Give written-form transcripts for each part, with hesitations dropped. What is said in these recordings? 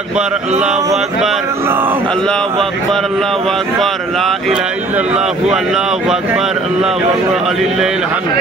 আকবার, আল্লাহু আকবার, আল্লাহু আকবার, আল্লাহু আকবার, লা ইলাহা ইল্লাল্লাহু, আল্লাহু আকবার, আল্লাহু আকবার, আলিল্লাহিল হামদ।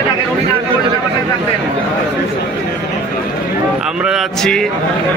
আমরা যাচ্ছি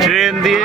ট্রেন দিয়ে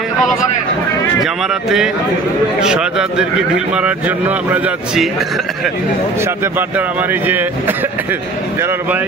জামারাতে, শয়তানদেরকে ঢিল মারার জন্য আমরা যাচ্ছি। সাথে পার্টনার আমার এই যে জেরার ভাই,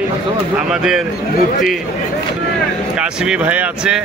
আমাদের মুফতি কাশিমি ভাই আছে।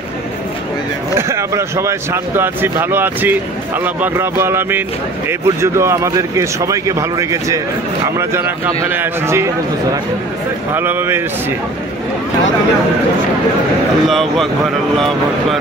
আমরা সবাই শান্ত আছি, ভালো আছি। আল্লাহ পাক রব্বুল আলামিন এই পর্যন্ত আমাদেরকে সবাইকে ভালো রেখেছে। আমরা যারা কাফেলায় আসছি ভালোভাবে এসেছি। আল্লাহু আকবার, আল্লাহু আকবার,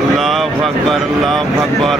আল্লাহু আকবার, আল্লাহু আকবার,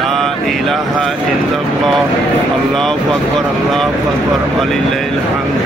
লা ইলাহা ইল্লাল্লাহ, আল্লাহু আকবার, আল্লাহু আকবার, আলিল্লাহিল হামদ।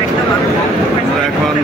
আমরা এখন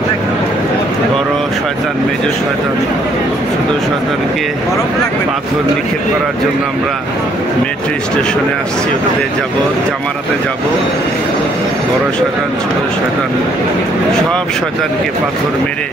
বড় শয়তান, মেজর শয়তান, ছোট শয়তানকে পাথর নিক্ষেপ করার জন্য আমরা মেট্রো স্টেশনে আসছি। ওটাতে যাব, জামারাতে যাব। বড় শয়তান, ছোট শয়তান, সব শয়তানকে পাথর মেরে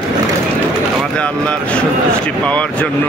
আমাদের আল্লাহর সন্তুষ্টি পাওয়ার জন্য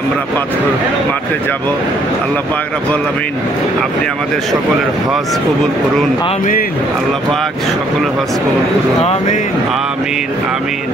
আমরা পাথর মারতে যাব। আল্লাহ পাক রব্বুল আলামিন আপনি আমাদের সকলের হজ কবুল করুন, আমিন। আল্লাহ পাক সকলের হজ কবুল করুন, আমিন, আমিন, আমিন।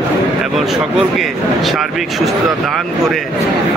এবং সকলকে সার্বিক সুস্থতা দান করে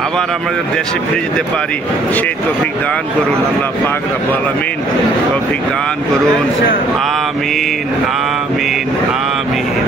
আবার আমরা দেশে ফিরে যেতে পারি সেই তৌফিক দান করুন। আল্লাহ পাক রব্বুল আলামিন তৌফিক দান করুন, আমিন, আমিন, আমিন।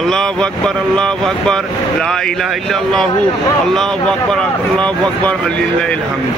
আল্লাহু আকবার, আল্লাহু আকবার, লা ইলাহা ইল্লাল্লাহু, আল্লাহু আকবার, আল্লাহু আকবার, লিল্লাহিল হামদ।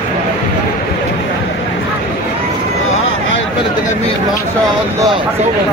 البلد الامين ما شاء الله،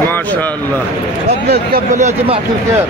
ما شاء الله. ربنا يتقبل يا جماعه الخير.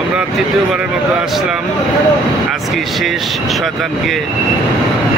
আমরা তৃতীয়বারের মতো আসলাম। আজকে শেষ, শয়তানকে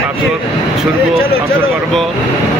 পাথর ছুড়ব, পাথর মারব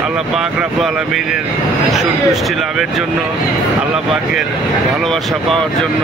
আল্লাহ পাক রব্বুল আলামিনের সন্তুষ্টি লাভের জন্য, আল্লাহ পাকের ভালোবাসা পাওয়ার জন্য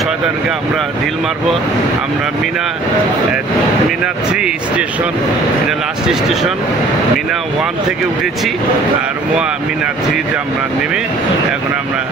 শয়তানকে আমরা ঢিল মারব। আমরা মিনা 3 স্টেশন, এটা লাস্ট স্টেশন। মিনা 1 থেকে উঠেছি, আর মিনা 3-তে আমরা নেমে এখন আমরা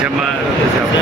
জামাতে যাব।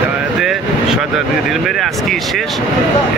জামাতে শয়তানকে ঢিল মেরে আজকেই শেষ।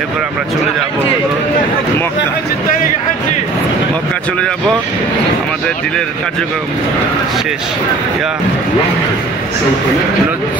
এরপর আমরা চলে যাব মক্কা। মক্কা চলে যাব, আমাদের দিলের কার্যক্রম শেষ।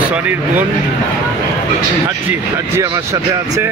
সনির বোন হাজি আমার সাথে আছে।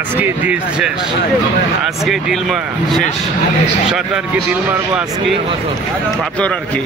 আজকে ডিল শেষ, আজকে ডিল শেষ। শয়তানকে ডিল মারবো আজকে, পাথর আর কি,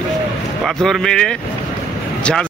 পাথর মেরে ঝাঁজ।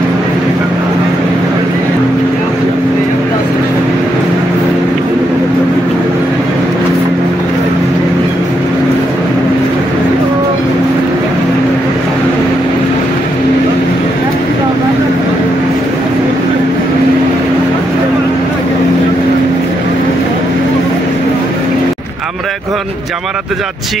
আমরা এখন জামারাতে যাচ্ছি।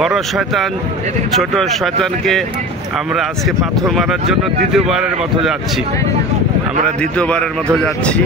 বড় শয়তান, ছোট শয়তানকে আমরা আজকে পাথর মারার জন্য দ্বিতীয়বারের মতো যাচ্ছি। আমরা দ্বিতীয়বারের মতো যাচ্ছি।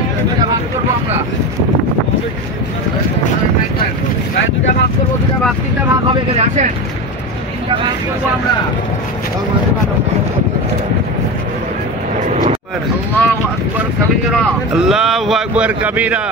الله اكبر كبيرا، الله اكبر كبيرا،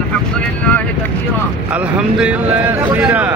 الحمد لله كثيرا، الحمد لله كثيرا.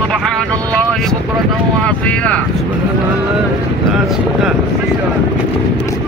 سبحان الله بكرة وأصيلا.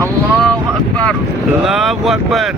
الله أكبر، الله أكبر،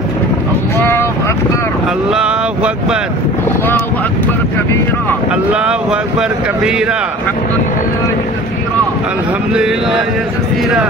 الله أكبر، الله أكبر، الله أكبر كبيرا، الله أكبر كبيرا. الحمد لله كثيرا الحمد لله كثيرا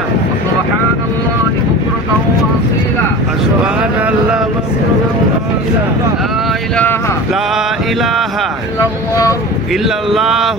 سبحان الله بكرة وأصيلا سبحان الله بكرة وأصيلا لا إله إلا الله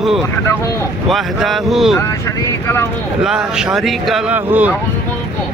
وحده لا شريك له لا شريك له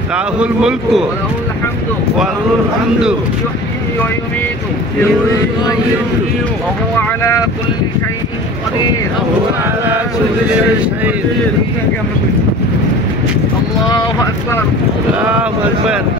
له الملك له الملك وله الحمد وله الحمد يحيي ويميت وهو على كل شيء قدير وهو على كل شيء الله أكبر الله أكبر